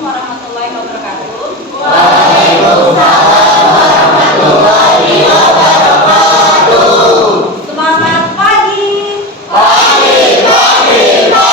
warahmatullahi wabarakatuh. Waalaikumsalam warahmatullahi wabarakatuh. Semangat pagi. Pagi, luar biasa.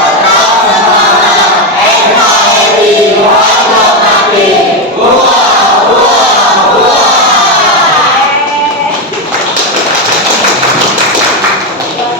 Tetap semangat. NKRI harga mati.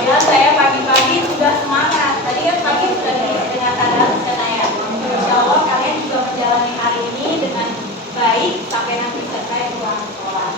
Ya, saya pagi-pagi sudah semangat. Tadi kan pagi sudah dengan sadar saya. Insya Allah kalian juga menjalani hari ini dengan baik sampai nanti selesai pulang sekolah.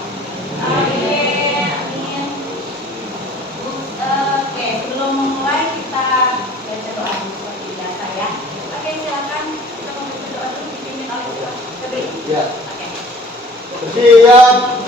Amin, amin. Oke, sebelum memulai kita baca doa seperti biasa ya. Oke, silakan kita membaca doa dulu dipimpin oleh Febri. Ya. Oke. Siap.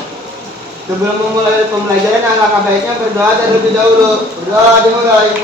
Sebelum memulai pembelajaran, alangkah baiknya berdoa terlebih dahulu. Berdoa dimulai.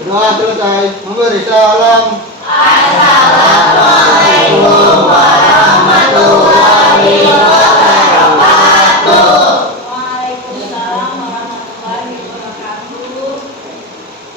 Berdoa selesai. Memberi salam. Assalamualaikum warahmatullahi wabarakatuh. Waalaikumsalam warahmatullahi wabarakatuh.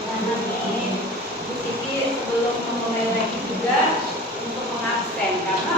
Dan nanti Bu Siti sebelum memulai lagi juga untuk mengabsen karena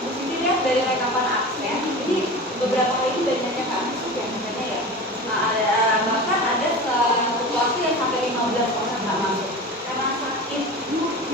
Bu Siti lihat dari rekaman absen ini beberapa kali banyaknya kami sudah misalnya ya. Nah, bahkan ada satu kelas yang sampai 15% nggak masuk karena sakit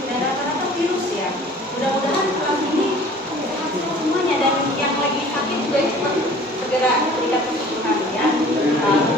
dan rata-rata virus ya. Mudah-mudahan kelas ini sehat semuanya dan yang lagi sakit juga cepat segera diberikan kesembuhan ya.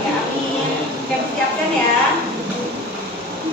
Ya amin. Oke, siapkan ya.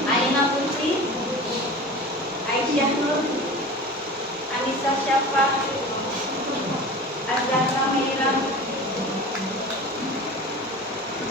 Aina Putri, Aisyah Nur, Anissa Syafa, Azhara Meira,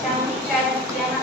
Cantika Diana,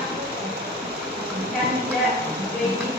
Kanda Baby,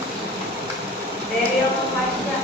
Daryl Fasya,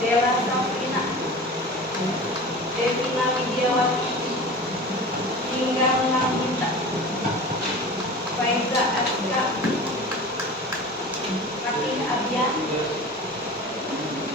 Della Safrina, Devina Widiawati, Hingga Nagita, Faiza Aska, Fatih Abian,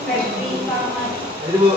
Febri Farmadi, Jadi Bu.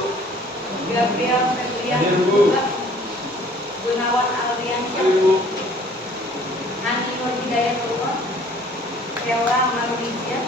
Gabriel Febrian, Gunawan Aldiansyah, Ani Nur Hidayatullah, Ella Marulizia,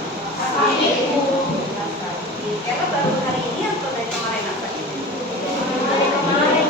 Ella baru hari ini atau dari kemarin apa? Dari kemarin.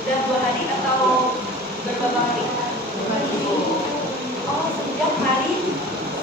Sudah 2 hari atau berapa hari? Oh, sejak hari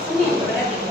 Senin berarti.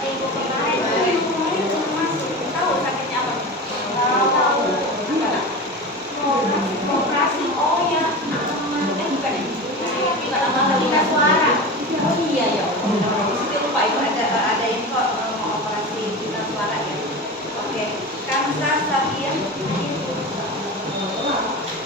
Minggu kemarin belum masuk. Tahu sakitnya apa? Tahu. Apa? Operasi. Oh ya. Bukan ya? Bukan apa? Suara. Oh iya ya. Saya lupa itu ada info mau operasi pita suara ya. Oke. Kansa Sabian,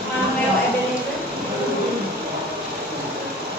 Manuel Ebenezer,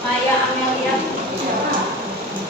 Maya Amelia,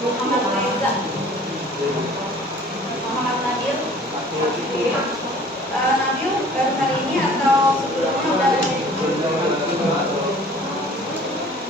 Muhammad Reza, Muhammad Nabil, Nabil baru hari ini atau sebelumnya udah ada?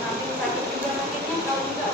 Nabil sakit juga, sakitnya tahu juga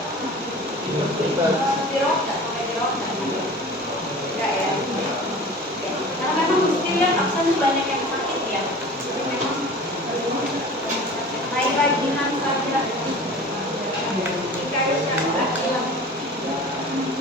dirokta, sampai dirokta enggak ya? Karena memang mesti lihat absen banyak yang sakit ya. Jadi memang Naila Jihan Sabira, Ika Yusya Hilang,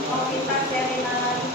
Novita Serena Lali,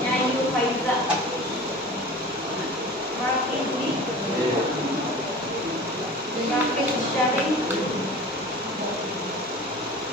Nyayu Faiza, Rafi Dwi, Rafi Syarif,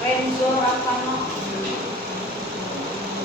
Renzo Rafano,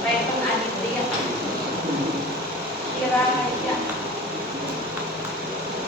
Reven Aditya, Kira Haja,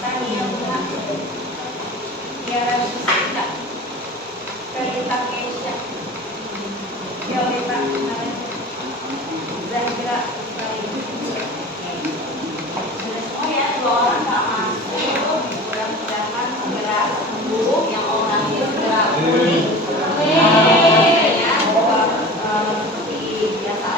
Tania Bunga,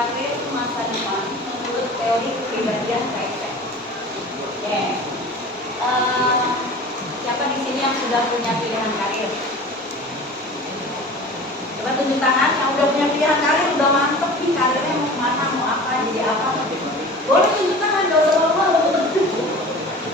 karir masa depan menurut teori kepribadian KSM. Oke. Siapa di sini yang sudah punya pilihan karir? Coba tunjuk tangan yang udah punya pilihan karir, udah mantep nih karirnya mau kemana, mau apa, jadi apa. Boleh tunjuk tangan, gak usah malu.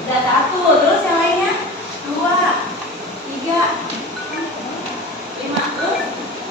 Udah 1, terus yang lainnya 2, 3, 5, terus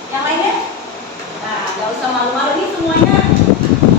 yang lainnya? Nah, gak usah malu-malu nih semuanya.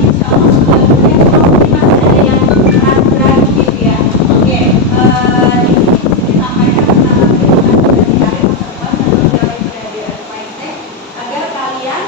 Insya Allah sudah punya, tapi masih ada yang ragu-ragu gitu ya. Oke, di sini disampaikan tentang pilihan dari karir masa depan dan teori kepribadian mindset agar kalian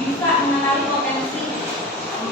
bisa mengenali potensi,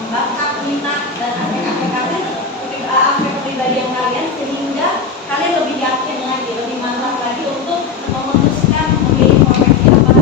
bakat, minat, dan aspek-aspek karir, aspek kepribadian kalian sehingga kalian lebih yakin lagi, lebih mantap lagi untuk memutuskan memilih profesi apa.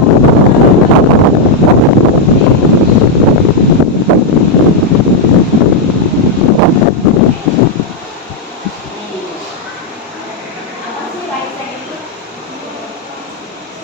Apa sih mindset itu?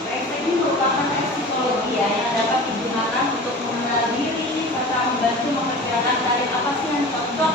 Mindset ini merupakan tes psikologi ya, yang dapat digunakan untuk mengenal diri serta membantu memperkirakan karir apa sih yang cocok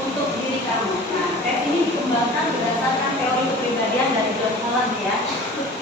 untuk diri kamu. Nah, tes ini dikembangkan berdasarkan teori kepribadian dari John Holland ya,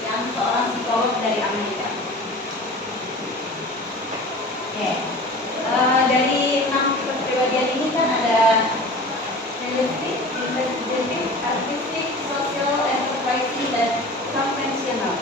yang seorang psikolog dari Amerika. Oke, dari 6 tipe kepribadian ini kan ada realistik, investigatif, artistik, sosial, enterprising, dan conventional.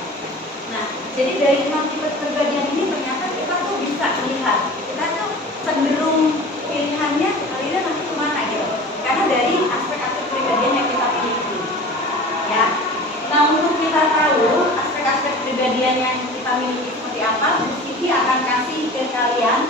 Nah, jadi dari 6 tipe kepribadian ini ternyata kita tuh bisa melihat, kita tuh cenderung pilihannya kalian nanti kemana gitu. Karena dari aspek-aspek kepribadian yang kita miliki, ya. Nah, untuk kita tahu aspek-aspek kepribadian yang kita miliki seperti apa, Bu Siti akan kasih ke kalian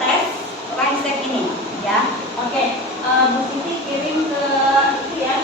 tes mindset ini, ya. Oke, Bu Siti kirim ke itu ya,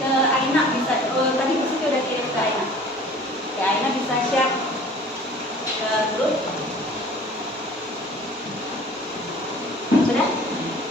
ke Aina bisa. Tadi Bu Siti udah kirim ke Aina. Ya, Aina bisa share ke grup. Sudah?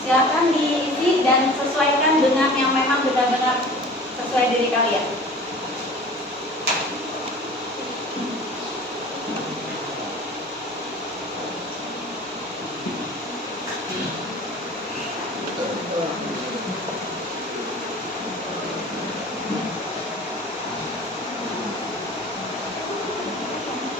Silakan diisi dan sesuaikan dengan yang memang benar-benar sesuai diri kalian.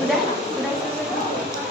Sudah?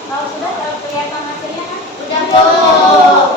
Kalau sudah kelihatan hasilnya kan? Udah, Bu.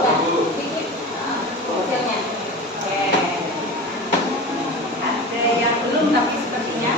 Udah. Dikit hasilnya. Oke. Ada yang belum tapi sepertinya.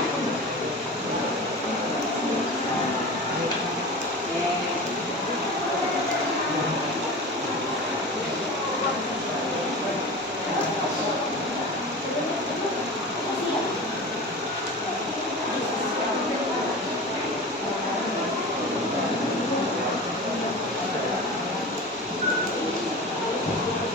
Oke.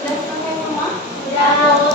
Sudah selesai semua? Udah, Bu.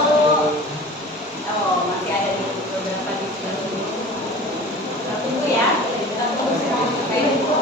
Oh, masih ada di beberapa di sebelah sini. Kita tunggu ya. Kita tunggu semua sampai itu.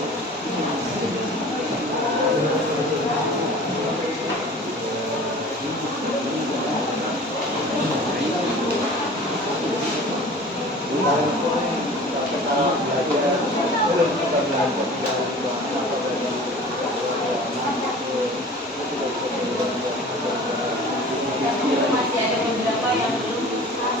Masih ada beberapa yang belum tuntas.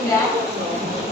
Sudah?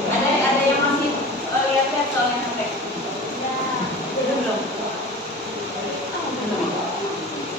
Ada yang masih lihat-lihat soalnya sampai? Sudah belum? Belum.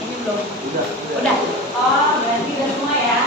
Ini belum. Udah. Oh, berarti udah semua ya.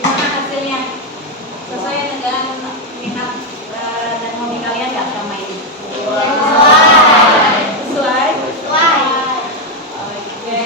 Gimana hasilnya? Sesuai dengan minat dan hobi kalian nggak selama ini? Sesuai? Oke.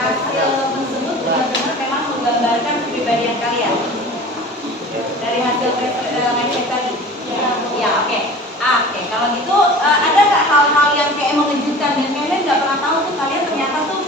Hasil tersebut benar-benar memang menggambarkan kepribadian kalian dari hasil riset tadi. Ya, oke. Oke, kalau gitu ada nggak hal-hal yang kayak mengejutkan dan kalian nggak pernah tahu tuh kalian ternyata tuh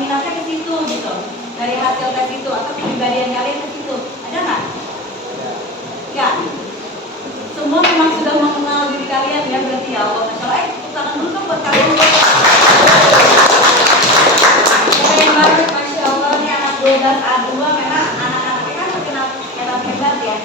minatnya ke situ gitu dari hasil tes itu atau kepribadian kalian ke situ, ada nggak? Nggak. Semua memang sudah mengenal diri kalian ya berarti ya Allah. Masya Allah, tepuk tangan dulu dong buat kalian. Keren banget, Masya Allah, nih anak 12 A2 memang anak-anaknya kan hebat ya.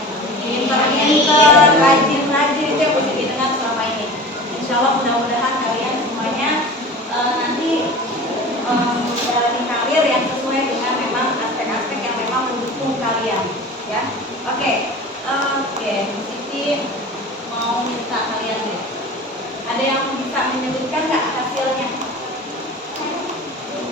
Pinter, rajin-rajin itu yang mesti didengar selama ini. Insya Allah mudah-mudahan kalian semuanya nanti menjalani karir yang sesuai dengan memang aspek-aspek yang memang mendukung kalian. Ya, oke, Siti mau minta kalian deh. Ada yang bisa menyebutkan nggak hasilnya?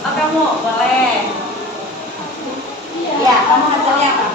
Oh, kamu boleh. Ya, kamu hasilnya apa?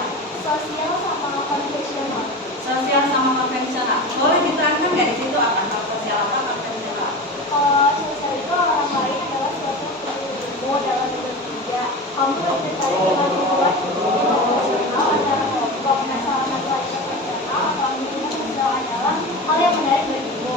Sosial sama konvensional. Sosial sama konvensional. Boleh diterangkan nggak di situ apa? Sosial apa konvensional? Kalau sosial itu orang lain adalah suatu ilmu dalam bertiga. Kamu tertarik dengan membuat konvensional adalah kelompok. Nah, salah satu lagi konvensional atau ilmu sosial adalah hal yang menarik bagimu.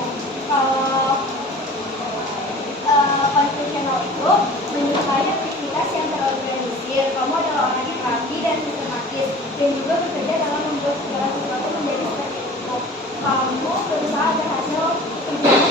Kalau konvensional itu menyukai aktivitas yang terorganisir. Kamu adalah orang yang rapi dan sistematis dan juga bekerja dalam membuat segala sesuatu menjadi seperti itu. Kamu berusaha berhasil menjadi.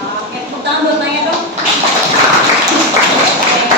Oke, tepuk tangan buat Naya dong. Oke,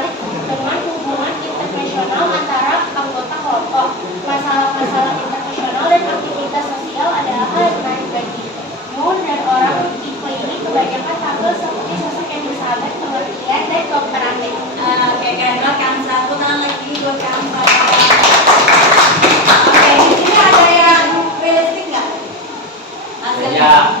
Ada.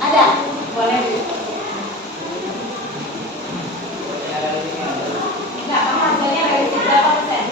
Ada? Boleh. Enggak, kamu hasilnya realistik berapa persen?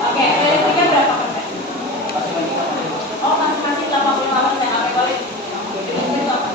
Oke, realistiknya berapa persen? Oh, masing-masing 85%. Oke, boleh. Realistik itu apa?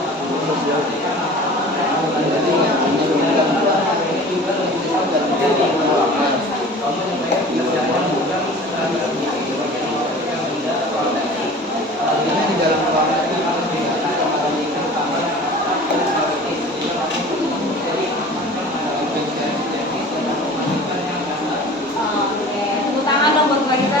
Oke, tepuk tangan dong buat Clarissa.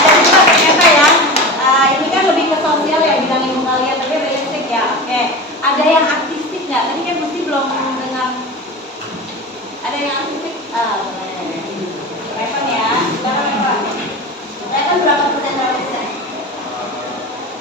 Ada juga ternyata ya. Ini kan lebih ke sosial ya bidang ilmu kalian, tapi realistik ya. Oke, ada yang artistik nggak? Tadi kan mesti belum dengar. Ada yang artistik? Boleh. Revan ya, silakan Revan. Revan berapa persen?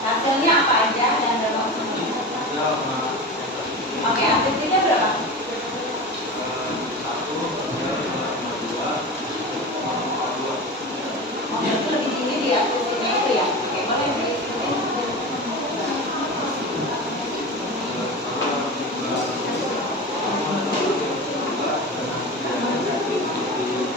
Hasilnya apa aja dan berapa persen? Oke, artistiknya berapa? Oh, itu lebih tinggi di artistiknya itu ya? Oke, boleh disebutin.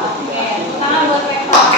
Oke, tangan buat Revan.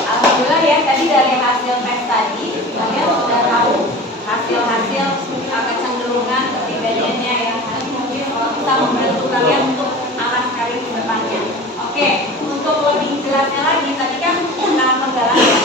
Alhamdulillah ya, tadi dari hasil tes tadi kalian sudah tahu hasil-hasil kecenderungan kepribadiannya yang mungkin bisa membantu kalian untuk arah karir ke depannya. Oke, untuk lebih jelasnya lagi, tadi kan sangat menggalakkan.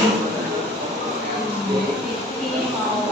Ini mau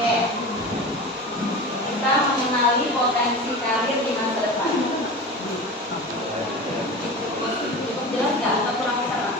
Oke, kita mengenali potensi karir di masa depan. Cukup jelas nggak atau kurang terang?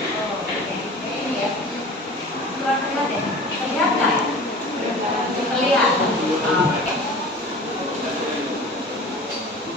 Oh, oke, ini ya. Kurang terlihat ya? Terlihat nggak? Terlihat. Oke.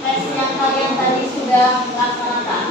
Tes yang kalian tadi sudah laksanakan,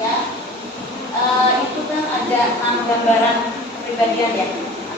ya. Itu kan ada 6 gambaran kepribadian ya,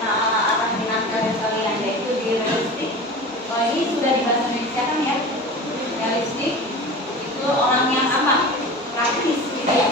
arah minat karir kalian, yaitu di realistik. Oh, ini sudah dibahas Indonesia kan ya? Realistik itu orang yang apa? Praktis gitu ya,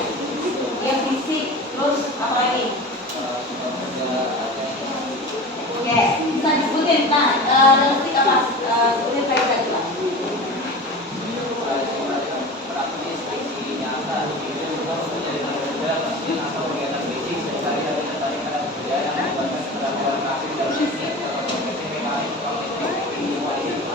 yang fisik, terus apa lagi? Oke, bisa disebutin. Nah, realistik apa? Sebutin Faisal juga.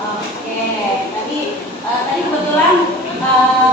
Oke, tadi kebetulan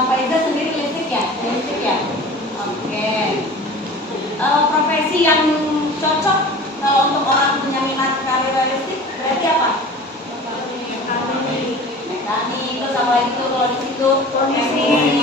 Faiza sendiri realistik ya? Oke. Profesi yang cocok kalau untuk orang punya minat karir realistik berarti apa? Mekanik, terus apa itu kalau di situ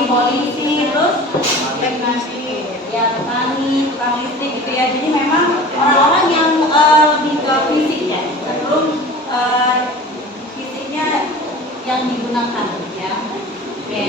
polisi, terus ya petani, tukang listrik gitu ya. Jadi memang orang-orang yang lebih ke fisik ya, sebelum fisiknya yang digunakan ya. Oke.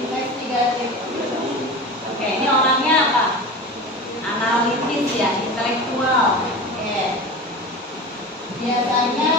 Investigatif. Oke, ini orangnya apa? Analitis ya, intelektual. Oke. Biasanya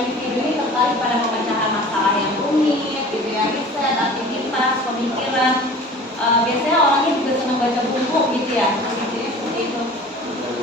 individu ini tertarik pada pemecahan masalah yang rumit, gitu ya, riset, aktivitas, pemikiran. Biasanya orangnya juga senang baca buku gitu ya, aktivitasnya seperti itu.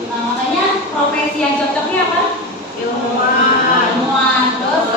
Nah, makanya profesi yang cocoknya apa? Ilmuwan, terus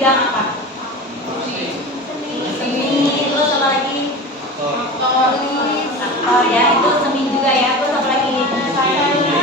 bidang apa? Seni, terus apa lagi? Oh ya, itu seni juga ya. Terus apa lagi?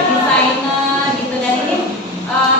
Desainer gitu. Dan ini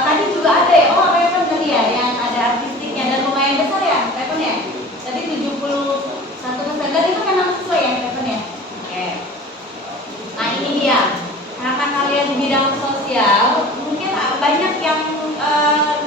tadi juga ada ya. Oh, Reven tadi ya, yang ada artistiknya dan lumayan besar ya, Reven ya. Tadi 71%. Dan itu memang sesuai ya, Reven ya. Oke. Nah ini dia. Karena kalian di bidang sosial, mungkin banyak yang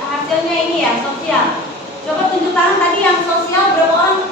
hasilnya ini ya sosial. Coba tunjuk tangan tadi yang sosial berapa orang?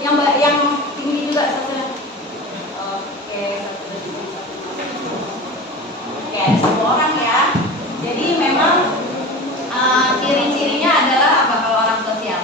Yang tinggi juga sosial. Oke, oke, 10 orang ya. Jadi memang ciri-cirinya adalah apa kalau orang sosial?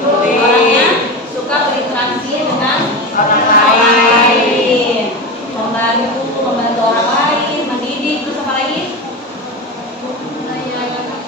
Orangnya suka berinteraksi dengan orang lain, membantu orang lain, mendidik, terus apa lagi?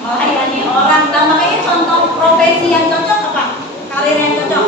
Melayani orang. Nah makanya contoh profesi yang cocok apa? Karir yang cocok?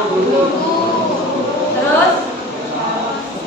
Terus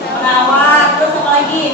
perawat, terus apa lagi?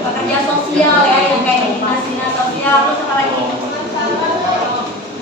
Pekerja sosial ya, yang kayak dinas sosial, terus apa lagi?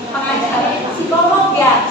Pengajar, psikolog ya.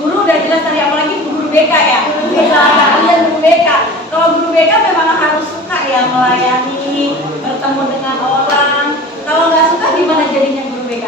Guru udah jelas tadi, apalagi guru BK ya. Kalian guru BK. Kalau guru BK memang harus suka ya melayani, bertemu dengan orang. Kalau nggak suka gimana jadinya guru BK?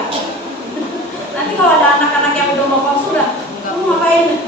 Nanti kalau ada anak-anak yang udah mau sudah, kamu ngapain?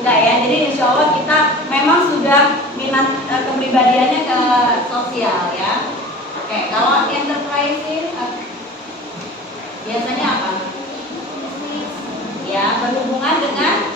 Enggak ya. Jadi insya Allah kita memang sudah minat kepribadiannya ke sosial ya. Oke, kalau enterprise biasanya apa? Ya, berhubungan dengan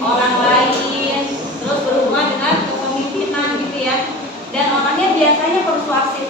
orang lain, terus berhubungan dengan kepemimpinan gitu ya. Dan orangnya biasanya persuasif,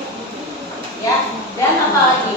ya. Dan apa lagi?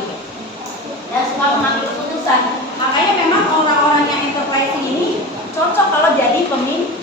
Dan suka mengambil keputusan. Makanya memang orang-orang yang enterprise ini cocok kalau jadi pemimpin.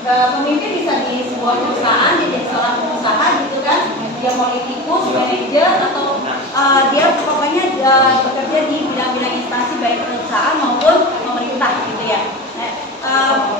Pemimpin bisa di sebuah perusahaan, jadi seorang pengusaha gitu kan. Dia politikus, manajer, atau dia pokoknya bekerja di bidang-bidang instansi baik perusahaan maupun pemerintah gitu ya.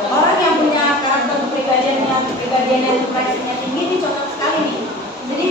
Orang yang punya karakter kepribadian enterprise-nya tinggi ini cocok sekali nih. Jadi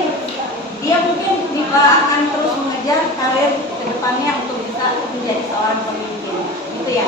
dia mungkin akan terus mengejar karir kedepannya untuk bisa menjadi seorang pemimpin gitu ya.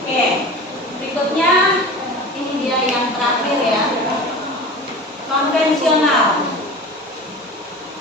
Oke, berikutnya ini dia yang terakhir ya, konvensional.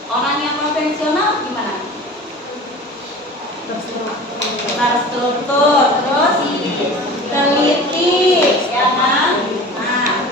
Orang yang konvensional gimana? Terstruktur, terus teliti, ya kan? Nah,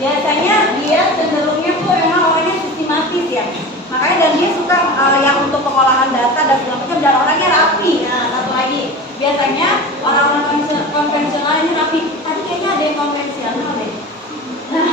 biasanya dia cenderungnya tuh memang orangnya sistematis ya. Makanya dan dia suka yang untuk pengolahan data dan segala macam, dan orangnya rapi. Nah, satu lagi, biasanya orang-orang konvensional ini rapi. Tadi kayaknya ada yang konvensional deh. Nah,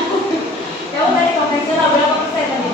jauh dari konvensional berapa persen tadi?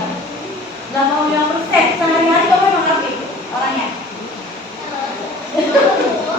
85%. Sehari-hari kamu emang rapi orangnya.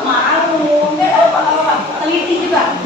Malu, enggak apa-apa. Teliti juga.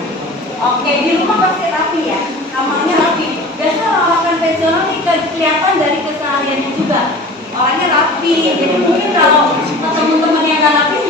Oke, di rumah pasti rapi ya. Kamarnya rapi. Biasanya orang konvensional ini kelihatan dari kesehariannya juga. Orangnya rapi. Jadi mungkin kalau teman-teman yang nggak rapi,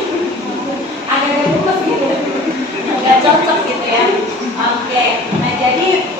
agak gemes gitu, nggak cocok gitu ya. Oke, nah jadi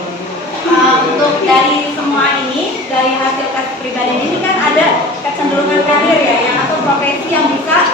untuk dari semua ini, dari hasil tes kepribadian ini kan ada kecenderungan karir ya, yang atau profesi yang bisa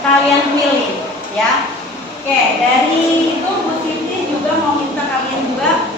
kalian pilih ya. Oke, dari itu Bu Siti juga mau minta kalian juga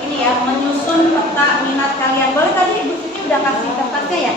ini ya, menyusun peta minat kalian. Boleh, tadi Bu Siti udah kasih kertasnya ya?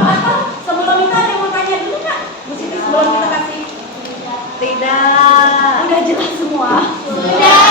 Atau sebelum itu ada yang mau tanya dulu nggak? Bu Siti sebelum kita kasih? Tidak. Udah jelas semua? Sudah.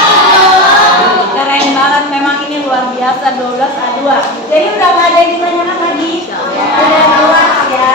Keren banget, memang ini luar biasa, 12A2. Jadi udah nggak ada yang ditanyakan lagi? Udah jelas ya.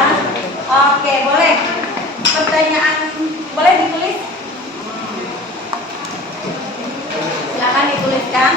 Oke, boleh. Pertanyaan boleh ditulis? Silakan dituliskan.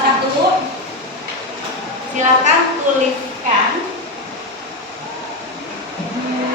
Satu, silakan tuliskan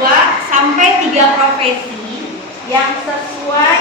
2 sampai 3 profesi yang sesuai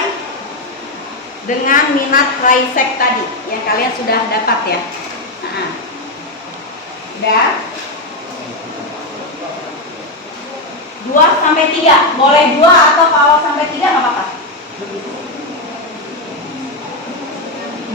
dengan minat Raisek tadi yang kalian sudah dapat ya. Nah, udah 2 sampai 3, boleh 2 atau kalau sampai 3 nggak apa-apa.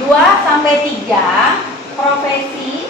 2 sampai 3 profesi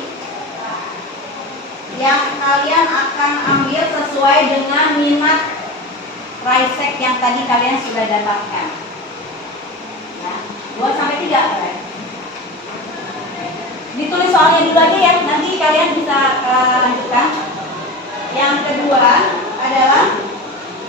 yang kalian akan ambil sesuai dengan minat Raisek yang tadi kalian sudah dapatkan. Ya, 2 sampai 3 kan? Ditulis soalnya dulu aja ya, nanti kalian bisa lanjutkan. Yang kedua adalah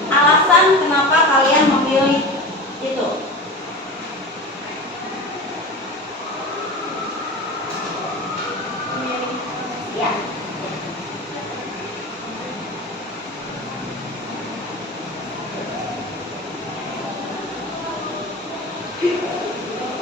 alasan kenapa kalian memilih itu. Ya.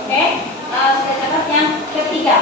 Oke, sudah catat yang ketiga.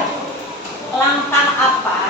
Langkah apa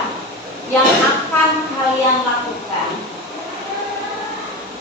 yang akan kalian lakukan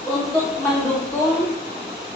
untuk mendukung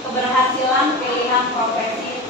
keberhasilan pilihan profesi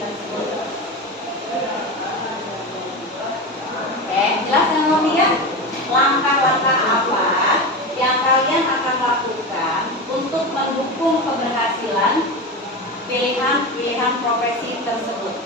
tersebut? Oke, jelas yang ngomongnya? Langkah-langkah apa yang kalian akan lakukan untuk mendukung keberhasilan pilihan profesi tersebut?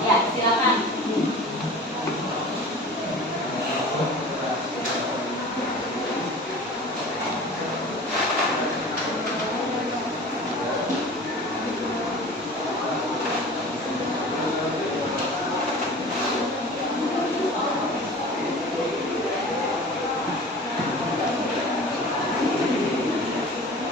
Ya, silakan.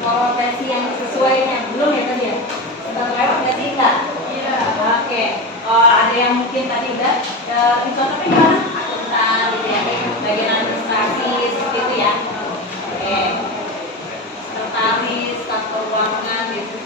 profesi yang sesuainya belum ya tadi ya? Sudah lewat nggak sih Kak? Iya. Oke. Kalau ada yang mungkin tadi udah dicontohnya gimana? Akuntan gitu ya, bagian administrasi seperti itu ya. Oke. Sekretaris, staf keuangan gitu.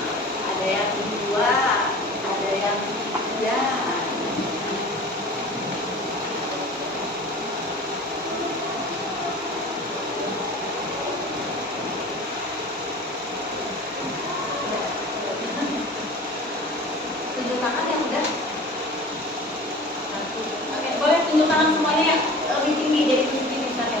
tangan semuanya yang lebih tinggi dari posisi misalnya.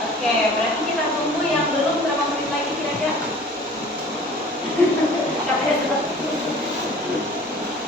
Oke, berarti kita tunggu yang belum berapa menit lagi kira-kira.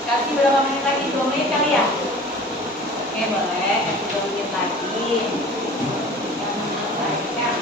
Kasih berapa menit lagi? 2 menit kali ya? Oke, boleh. Kasih 2 menit lagi. Yang menyelesaikan.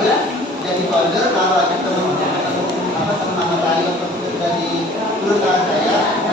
terus jadi folder kalau ada teman-teman lain dari perusahaan saya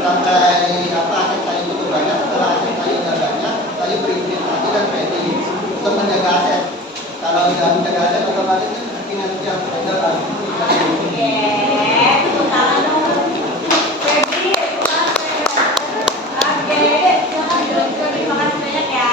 sampai aset saya cukup banyak. Setelah aset saya udah banyak, saya berinvestasi dan trading untuk menjaga aset. Kalau udah menjaga aset otomatis finansial trader kan. Oke, tepuk tangan dong. Febri, oke, terima kasih banyak ya.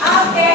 Oke,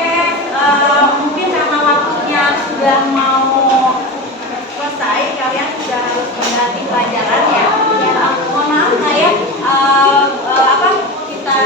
mungkin karena waktunya sudah mau selesai, kalian sudah harus mengganti pelajaran ya. Mohon maaf ya, kita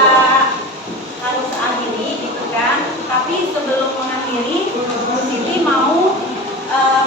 harus akhiri gitu kan. Tapi sebelum mengakhiri, Bu Siti mau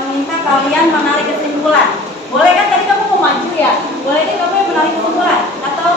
minta kalian menarik kesimpulan. Boleh kan tadi kamu mau maju ya? Boleh deh kamu yang menarik kesimpulan? Atau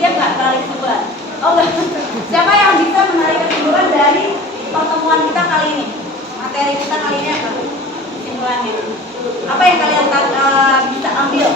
siap nggak menarik kesimpulan? Oh enggak. Siapa yang bisa menarik kesimpulan dari pertemuan kita kali ini? Materi kita kali ini apa? Kesimpulannya. Apa yang kalian bisa ambil?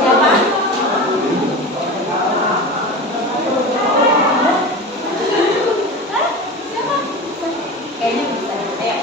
Siapa? Kayaknya bisa. Ayo.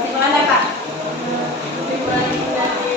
Kesimpulannya Kak? Kesimpulannya dari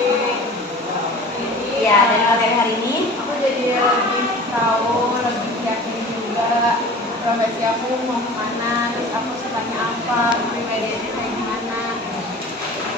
Ya, dari materi hari ini. aku jadi lebih tahu, lebih yakin juga profesi aku mau kemana, terus aku sukanya apa, pribadinya kayak gimana.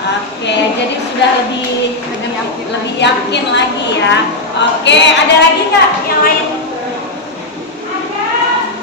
Oke, jadi sudah lebih yakin lagi ya. Oke, ada lagi nggak yang lain?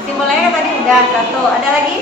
Simbolnya tadi udah satu. Ada lagi?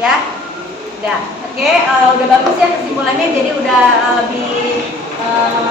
Ya, udah. Oke, udah bagus ya kesimpulannya. Jadi udah lebih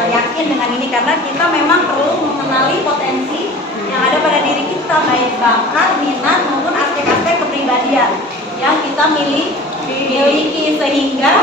yakin dengan ini karena kita memang perlu mengenali potensi yang ada pada diri kita, baik bakat, minat maupun aspek-aspek kepribadian yang kita miliki sehingga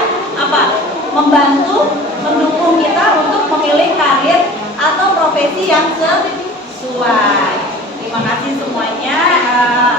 membantu mendukung kita untuk memilih karir atau profesi yang sesuai. Terima kasih semuanya.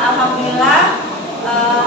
Alhamdulillah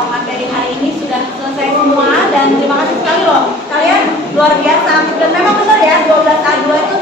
materi hari ini sudah selesai semua dan terima kasih sekali loh, kalian luar biasa. Dan memang benar ya, 12A2 itu